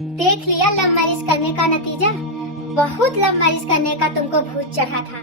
देख लिया love marriage करने का नतीजा। बहुत लव मैरिज करने का तुमको भूत चढ़ा था,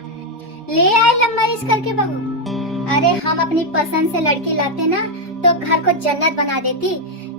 ले आए लव मैरिज करके बहू। अरे हम अपनी पसंद से लड़की लाते ना तो घर को जन्नत बना देती,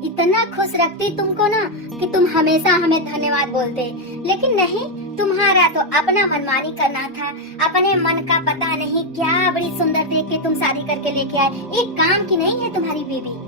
इतना खुश रखती तुमको ना कि तुम हमेशा हमें धन्यवाद बोलते। लेकिन नहीं, तुम्हारा तो अपना मनमानी करना था। अपने मन का पता नहीं क्या बड़ी सुंदर देख के तुम शादी करके लेके आए। एक काम की नहीं है तुम्हारी बेबी।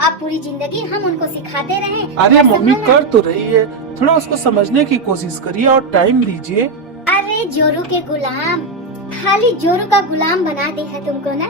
आप पूरी जिंदगी हम उनको सिखाते रहे। अरे मम्मी कर तो रही है, थोड़ा उसको समझने की कोशिश करिए और टाइम दीजिए। अरे जोरू के गुलाम, खाली जोरू का गुलाम बना दी है तुमको ना।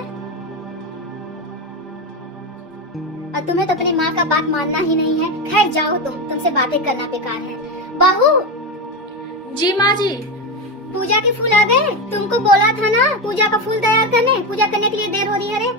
और तुम्हें तो अपनी माँ का बात मानना ही नहीं है। खैर जाओ, तुमसे बातें करना बेकार है। बहू जी माँ जी। पूजा के फूल आ गए? तुमको बोला था ना पूजा का फूल तैयार करने। पूजा करने के लिए देर हो रही है। रे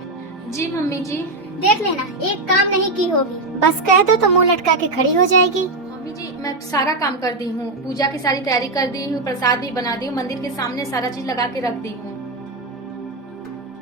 जी मम्मी जी। देख लेना, एक काम नहीं की होगी। बस कह दो तो मुंह लटका के खड़ी हो जाएगी। मम्मी जी मैं सारा काम कर दी हूँ, पूजा की सारी तैयारी कर दी हूँ, प्रसाद भी बना दी हूँ, मंदिर के सामने सारा चीज लगा के रख दी हूँ।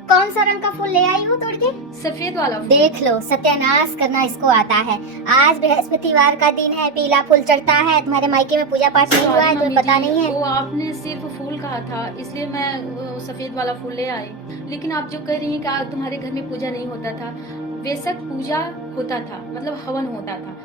कौन सा रंग का फूल ले आई हो तोड़ के? सफेद वाला फूल। देख लो, सत्यानाश करना इसको आता है। आज बृहस्पतिवार का दिन है, पीला फूल चढ़ता है। तुम्हारे मायके में पूजा पाठ नहीं हुआ है, तुम्हें पता नहीं है। वो आपने सिर्फ फूल कहा था, इसलिए मैं वो सफेद वाला फूल ले आई। लेकिन आप जो कह रही हैं कि तुम्हारे घर में पूजा नहीं होता था, बेशक पूजा होता था, मतलब हवन होता था।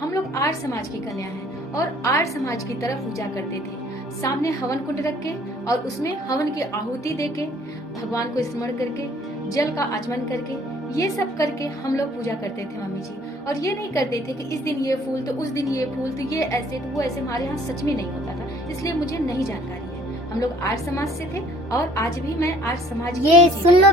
हम लोग आर्य समाज की कन्या हैं और आर्य समाज की तरफ पूजा करते थे। सामने हवन कुंड रख के और उसमें हवन की आहुति दे के, भगवान को स्मरण करके, जल का आचमन करके, ये सब करके हम लोग पूजा करते थे मम्मी जी। और ये नहीं करते थे कि इस दिन ये फूल तो उस दिन ये फूल तो ये ऐसे तो वो ऐसे। हमारे यहाँ सच में नहीं होता था, इसलिए मुझे नहीं जानकारी है। हम लोग आर्य समाज से थे और आज भी मैं आर्य समाज की। ये सुन लो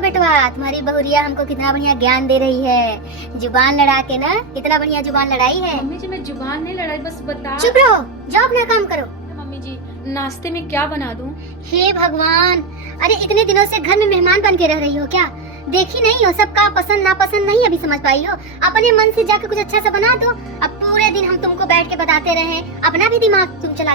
बेटवा, तुम्हारी बहुरिया हमको कितना बढ़िया ज्ञान दे रही है। जुबान लड़ा के ना, कितना बढ़िया जुबान लड़ाई है। मम्मी जी मैं जुबान नहीं लड़ाई, बस बता। चुप रहो, जाओ अपना काम करो। मम्मी जी नाश्ते में क्या बना दूं? हे भगवान, अरे इतने दिनों से घर में मेहमान बन के रह रही हो क्या? देखी नहीं हो सबका पसंद नापसंद नहीं अभी समझ पाई हो? अपने मन से जाकर कुछ अच्छा सा बना दो। अब पूरे दिन हम तुमको बैठ के बताते रहे, अपना भी दिमाग तुम चला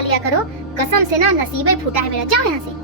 लिया करो। कसम से ना नसीब ही फूटा है मेरा। जाओ यहाँ से।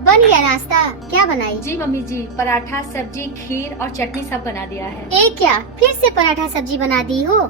बन गया नाश्ता? क्या बनाई? जी मम्मी जी पराठा सब्जी खीर और चटनी सब बना दिया है। एक क्या फिर से पराठा सब्जी बना दी हो?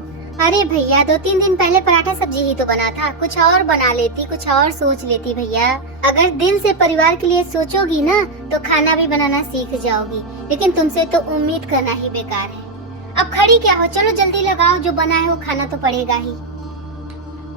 अरे भैया 2-3 दिन पहले पराठा सब्जी ही तो बना था, कुछ और बना लेती, कुछ और सोच लेती भैया। अगर दिल से परिवार के लिए सोचोगी ना तो खाना भी बनाना सीख जाओगी। लेकिन तुमसे तो उम्मीद करना ही बेकार है। अब खड़ी क्या हो, चलो जल्दी लगाओ, जो बना है वो खाना तो पड़ेगा ही।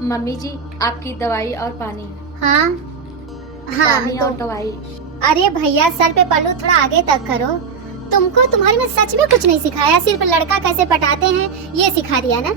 मम्मी जी आपकी दवाई और पानी। हाँ हाँ पानी और दवाई। अरे भैया सर पे पल्लू थोड़ा आगे तक करो। तुमको तुम्हारे में सच में कुछ नहीं सिखाया, सिर्फ लड़का कैसे पटाते हैं ये सिखा दिया ना।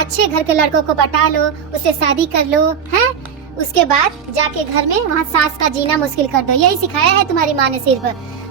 अच्छे घर के लड़कों को पटा लो, उससे शादी कर लो, हैं? उसके बाद जाके घर में वहाँ सास का जीना मुश्किल कर दो। यही सिखाया है तुम्हारी माँ ने सिर्फ।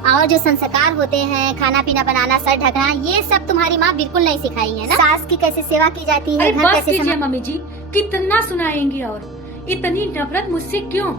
और जो संस्कार होते हैं, खाना पीना बनाना, सर ढकना, ये सब तुम्हारी माँ बिल्कुल नहीं सिखाई है ना। सास की कैसे सेवा की जाती है, घर कैसे कीजिए मम्मी जी, कितना सुनाएंगी? और इतनी नफरत मुझसे क्यों?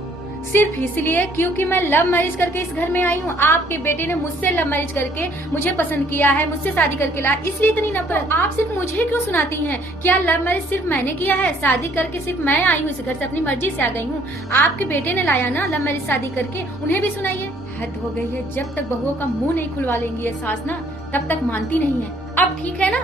सिर्फ इसलिए क्योंकि मैं लव मैरिज करके इस घर में आई हूँ। आपके बेटे ने मुझसे लव मैरिज करके मुझे पसंद किया है, मुझसे शादी करके लाया, इसलिए इतनी नफरत। आप सिर्फ मुझे क्यों सुनाती हैं? क्या लव मैरिज सिर्फ मैंने किया है? शादी करके सिर्फ मैं आई हूँ इस घर से, अपनी मर्जी से आ गई हूँ। आपके बेटे ने लाया ना लव मैरिज शादी करके, उन्हें भी सुनाइए। हद हो गई है, जब तक बहुओं का मुंह नहीं खुलवा लेंगी ये सास ना, तब तक मानती नहीं है। अब ठीक है ना?